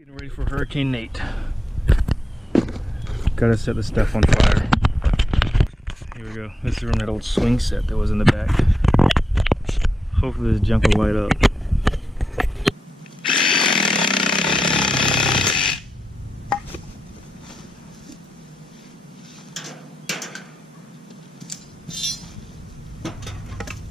Getting ready for Hurricane Nate. Gotta set the stuff on fire. Here we go. This is from that old swing set that was in the back. Hopefully this junk will light up.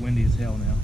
Windy as hell now.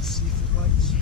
See if it lights.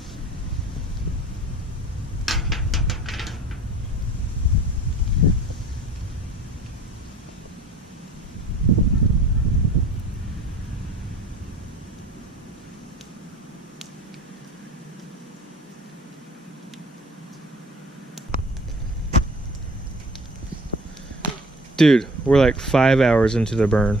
Dude, we're like 5 hours into the burn.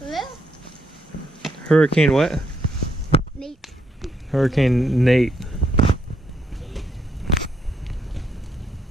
Hello? Hurricane what? Nate. Hurricane Nate.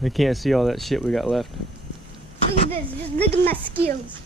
I can't see all that shit we got left. Look at this. Just look at my skills.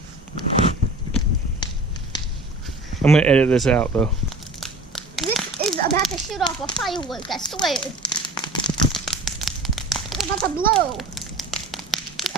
I'm gonna edit this out though. This is about to shoot off a firework, I swear. It's about to blow.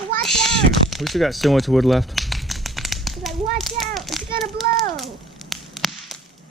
Watch out. Shoot, we still got so much wood left. It's like, watch out. It's gonna blow.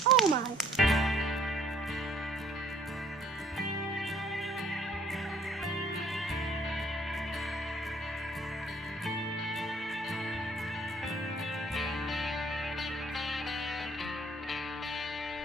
Oh my.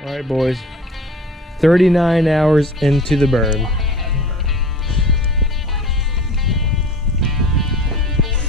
All right, boys. 39 hours into the burn.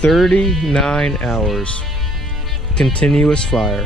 39 hours. Continuous fire.